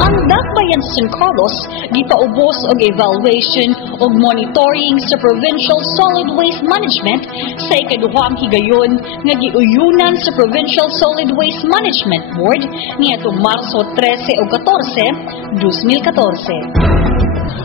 Ang Dakbayan San Carlos gipaubos og evaluation ug monitoring sa Provincial Solid Waste Management sa ikaduhang higayon nga giuyunan sa Provincial Solid Waste Management Board niadtong Marso 13 ug 14, 2014.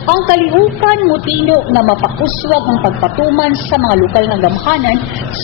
Ang kalihukan motino nga mapakuswag ang pagpatuman sa mga lokal nga gamhanan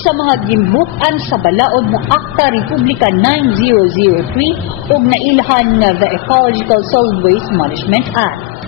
sa mga gimbutan sa balaod nga Akta Republika 9003 ug nailhan nga the Ecological Solid Waste Management Act.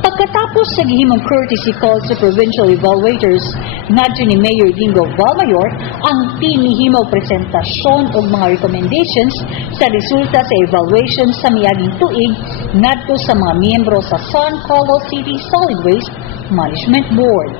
Pagkatapos sa gihimong courtesy call sa provincial evaluators ngadto ni Mayor Dingo Valmayor, ang team himaw presentasyon og mga recommendations sa resulta sa evaluation sa miaging tuig ngadto sa mga miyembro sa San Carlos City Solid Waste Management Board.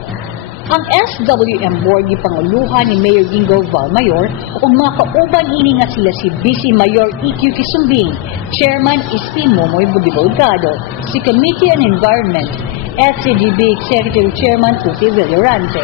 Ang SWM Board gipanguluhan ni Mayor Dingo Valmayor ug mga kauban ini nga sila si Vice Mayor EQ Kisumbing, Chairman SP Momoy Budibolgado, si Committee on Environment, SCDB Executive Chairman Tuti Villorante,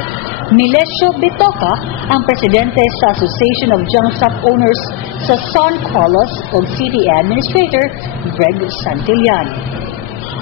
Milesio Betoca, ang Presidente sa Association of Junk Stock Owners sa San Carlos ug City Administrator Greg Santillán.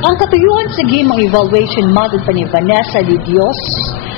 Ang katuyuan sa gihimong evaluation matod pa ni Vanessa de Dios,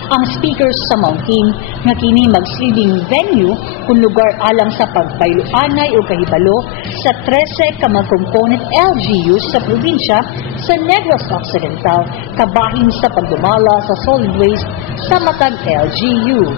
ang speaker sa Mountain nga kini magsilbing venue kung lugar alang sa pagbayloanay o kahibalo sa 13 ka mga component LGUs sa probinsya sa Negros Occidental kabahin sa pagdumala sa solid waste sa matag LGU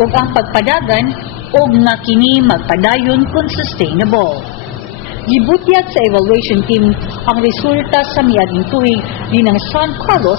ug ang pagpadagan og nga kini magpadayon kung sustainable. Gibutyag sa evaluation team ang resulta sa miaging tuig dinang San Carlos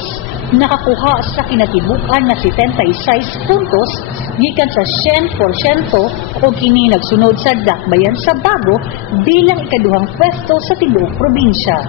nakakuha sa kinatibukan na 76 puntos gikan sa 100% o kini nagsunod sa Dakbayan sa Bago bilang ikaduhang pwesto sa tibuok probinsya.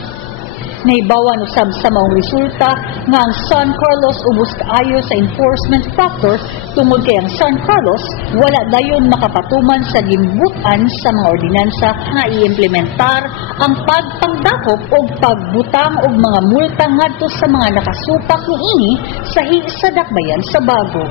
Naibawan usab sa maong resulta nga ang San Carlos ubos kaayo sa enforcement factor tungod kay ang San Carlos wala dayon makapatuman sa gimbutan sa mga ordinansa nga i-implementar ang pagpangdakop o pagbutang og mga multa ngadto sa mga nakasupak niini sa Dakbayan sa Bago.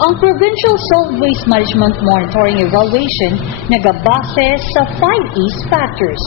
Ang Provincial Solid Waste Management Monitoring Evaluation nagabase sa 5 E's factors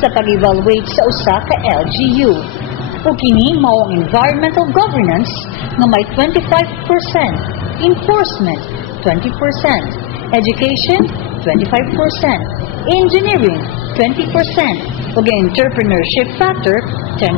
sa pag-evaluate sa usa ka LGU. O kini mao ang environmental governance nga may 25%, enforcement 20%, education 25%, engineering 20%, ug ang entrepreneurship factor 10%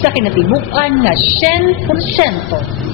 sa kinatibukan nga 100%.